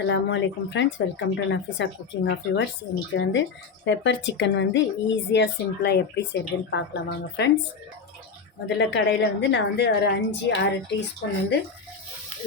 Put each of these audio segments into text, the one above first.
அஸ்ஸலாமு friends, welcome to Nafisa cooking of yours. இன்றைக்கி வந்து பெப்பர் சிக்கன் வந்து ஈஸியாக சிம்பிளாக எப்படி செய்யுதுன்னு பார்க்கலாம் வாங்க ஃப்ரெண்ட்ஸ். முதல்ல கடையில் வந்து நான் வந்து ஒரு 5-6 டீஸ்பூன் வந்து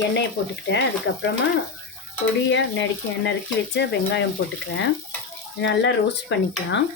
எண்ணெயை போட்டுக்கிட்டேன். அதுக்கப்புறமா பொடியாக நறுக்கி வச்ச வெங்காயம் போட்டுக்கிறேன். நல்லா ரோஸ்ட் பண்ணிக்கலாம்.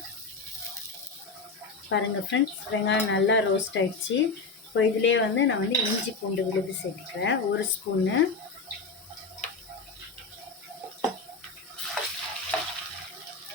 பாருங்கள் ஃப்ரெண்ட்ஸ், வெங்காயம் நல்லா ரோஸ்ட் ஆகிடுச்சு. இப்போ இதிலே வந்து நான் வந்து இஞ்சி பூண்டு விழுது சேர்த்துக்கிறேன் 1 ஸ்பூன்னு.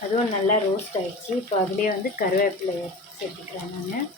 அதுவும் நல்லா ரோஸ்ட் ஆகிடுச்சு. இப்போ அதிலே வந்து கருவேப்பிலை சேர்த்துக்கிறேன். நான்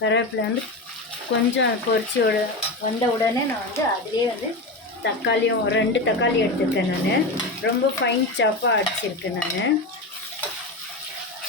கருவேப்பிலை வந்து கொஞ்சம் பொரிச்சு வந்த உடனே நான் வந்து அதிலே வந்து தக்காளியும் 2 தக்காளி எடுத்துருக்கேன். நான் ரொம்ப ஃபைன் சாப்பாக அடிச்சிருக்கேன். நான்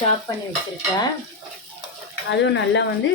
சாப் பண்ணி வச்சுருக்கேன். அதுவும் நல்லா வந்து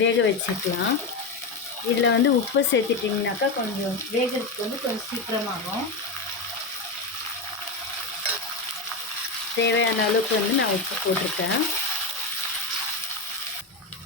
வேக வச்சுக்கலாம். இதில் வந்து உப்பு சேர்த்துட்டிங்கனாக்கா கொஞ்சம் வேகிறதுக்கு வந்து கொஞ்சம் சீக்கிரமாகும். தேவையான அளவுக்கு வந்து நான் உப்பு போட்டிருக்கேன்.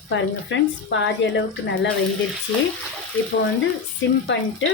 பாருங்கள் ஃப்ரெண்ட்ஸ், பாதி அளவுக்கு நல்லா வெந்துருச்சு. இப்போ வந்து சிம் பண்ணிட்டு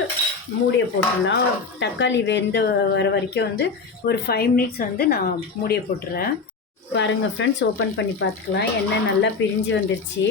மூடியை போட்டுடலாம். தக்காளி வெந்த வர வரைக்கும் வந்து ஒரு 5 மினிட்ஸ் வந்து நான் மூடியை போட்டுறேன். பாருங்கள் ஃப்ரெண்ட்ஸ், ஓப்பன் பண்ணி பார்த்துக்கலாம். எண்ணெய் நல்லா பிரிஞ்சு வந்துருச்சு.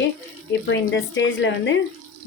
இப்போ இந்த ஸ்டேஜில் வந்து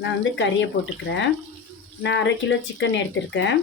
நான் வந்து கறியை போட்டுக்கிறேன். நான் 1/2 கிலோ சிக்கன் எடுத்திருக்கேன்.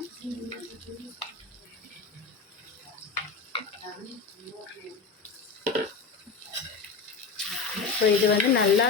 ஸோ இது வந்து நல்லா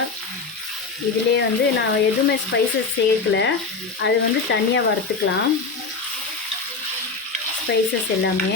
இதிலே வந்து நான் எதுவுமே ஸ்பைசஸ் சேர்க்கல. அது வந்து தனியாக வறுத்துக்கலாம் ஸ்பைசஸ் எல்லாமே.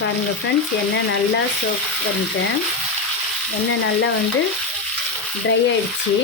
பாருங்கள் ஃப்ரெண்ட்ஸ், எண்ணெய் நல்லா சோக் பண்ணிட்டேன். எண்ணெய் நல்லா வந்து ட்ரை ஆகிடுச்சு.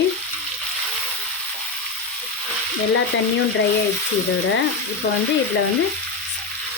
எல்லா தண்ணியும் ட்ரை ஆகிடுச்சு இதோட. இப்போ வந்து இதில் வந்து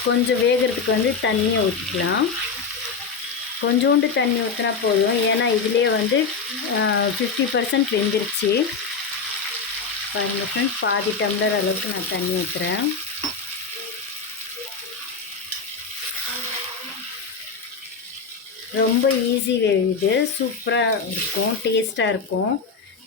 கொஞ்சம் வேகிறதுக்கு வந்து தண்ணியை ஊற்றிக்கலாம். கொஞ்சோண்டு தண்ணி ஊற்றினா போதும், ஏன்னா இதிலே வந்து 50% வெந்துருச்சு. பாருங்கள் ஃப்ரெண்ட்ஸ், பாதி டம்ளர் அளவுக்கு நான் தண்ணி ஊற்றுறேன். ரொம்ப ஈஸி இது, சூப்பராக இருக்கும், டேஸ்ட்டாக இருக்கும்.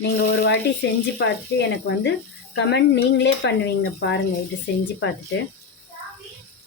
நீங்கள் ஒரு வாட்டி செஞ்சு பார்த்துட்டு எனக்கு வந்து கமெண்ட் நீங்களே பண்ணுவீங்க. பாருங்கள், இது செஞ்சு பார்த்துட்டு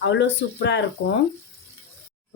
அவ்வளோ சூப்பராக இருக்கும்.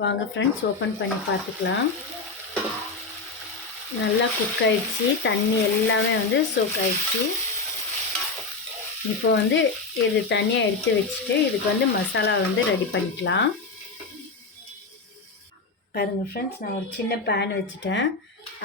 வாங்க ஃப்ரெண்ட்ஸ், ஓப்பன் பண்ணி பார்த்துக்கலாம். நல்லா குக் ஆகிடுச்சு. தண்ணி எல்லாமே வந்து சோக் ஆகிடுச்சு. இப்போ வந்து இது தனியாக எடுத்து வச்சுட்டு இதுக்கு வந்து மசாலா வந்து ரெடி பண்ணிக்கலாம். பாருங்கள் ஃப்ரெண்ட்ஸ், நான் ஒரு சின்ன பேன் வச்சுட்டேன்.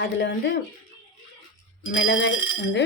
அதில் வந்து மிளகாய் வந்து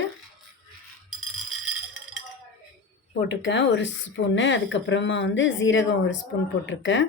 போட்டிருக்கேன் 1 ஸ்பூன்னு. அதுக்கப்புறமா வந்து ஜீரகம் 1 ஸ்பூன் போட்டிருக்கேன்.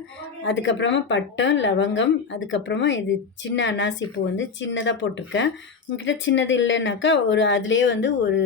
அதுக்கப்புறமா பட்டை, லவங்கம், அதுக்கப்புறமா இது சின்ன அன்னாசி பூ வந்து சின்னதாக போட்டிருக்கேன். உங்கள்கிட்ட சின்னது இல்லைன்னாக்கா அதுலேயே வந்து ஒரு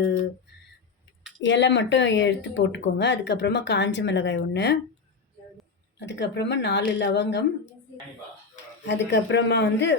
இலை மட்டும் எடுத்து போட்டுக்கோங்க. அதுக்கப்புறமா காஞ்ச மிளகாய் 1, அதுக்கப்புறமா 4 லவங்கம், அதுக்கப்புறமா வந்து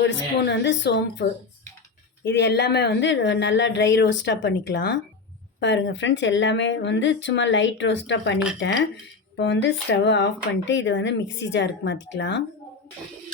ஒரு ஸ்பூன் வந்து சோம்பு. இது எல்லாமே வந்து நல்லா ட்ரை ரோஸ்ட்டாக பண்ணிக்கலாம். பாருங்கள் ஃப்ரெண்ட்ஸ், எல்லாமே வந்து சும்மா லைட் ரோஸ்ட்டாக பண்ணிட்டேன். இப்போ வந்து ஸ்டவ்வை ஆஃப் பண்ணிட்டு இதை வந்து மிக்ஸி ஜாருக்கு மாற்றிக்கலாம்.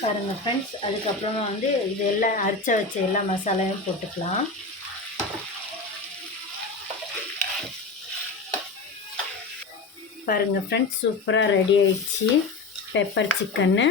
பாருங்கள் ஃப்ரெண்ட்ஸ், அதுக்கப்புறமா வந்து இது எல்லாம் அரைச்ச வச்ச எல்லா மசாலாவையும் போட்டுக்கலாம். பாருங்கள் ஃப்ரெண்ட்ஸ், சூப்பராக ரெடி ஆகிடுச்சு பெப்பர் சிக்கன்னு.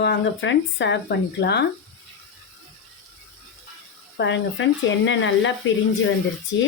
வாங்க ஃப்ரெண்ட்ஸ், சர்வ் பண்ணிக்கலாம். பாருங்கள் ஃப்ரெண்ட்ஸ், எண்ணெய் நல்லா பிரிஞ்சு வந்துருச்சு.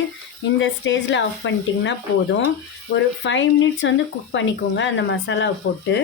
இந்த ஸ்டேஜில் ஆஃப் பண்ணிட்டிங்கன்னா போதும். ஒரு 5 மினிட்ஸ் வந்து குக் பண்ணிக்கோங்க அந்த மசாலாவை போட்டு.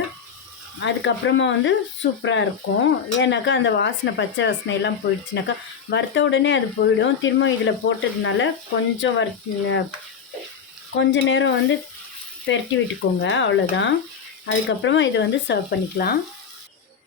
அதுக்கப்புறமா வந்து சூப்பராக இருக்கும். ஏன்னாக்கா அந்த வாசனை, பச்சை வாசனை எல்லாம் போயிடுச்சுனாக்கா வறுத்த உடனே அது போயிடும். திரும்ப இதில் போட்டதுனால கொஞ்ச நேரம் வந்து பெரட்டி விட்டுக்கோங்க, அவ்வளோதான். அதுக்கப்புறமா இதை வந்து சர்வ் பண்ணிக்கலாம்.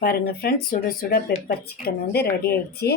பாருங்கள் ஃப்ரெண்ட்ஸ், சுட சுட பெப்பர் சிக்கன் வந்து ரெடி ஆகிடுச்சு.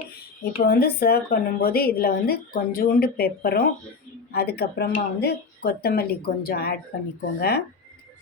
இப்போ வந்து சர்வ் பண்ணும்போது இதில் வந்து கொஞ்சோண்டு பெப்பரும் அதுக்கப்புறமா வந்து கொத்தமல்லி கொஞ்சம் ஆட் பண்ணிக்கோங்க.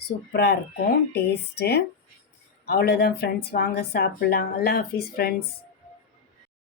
சூப்பராக இருக்கும் டேஸ்ட்டு. அவ்வளோதான் ஃப்ரெண்ட்ஸ், வாங்க சாப்பிட்லாம். அல்லாஹ் ஹாஃபிஸ் ஃப்ரெண்ட்ஸ்.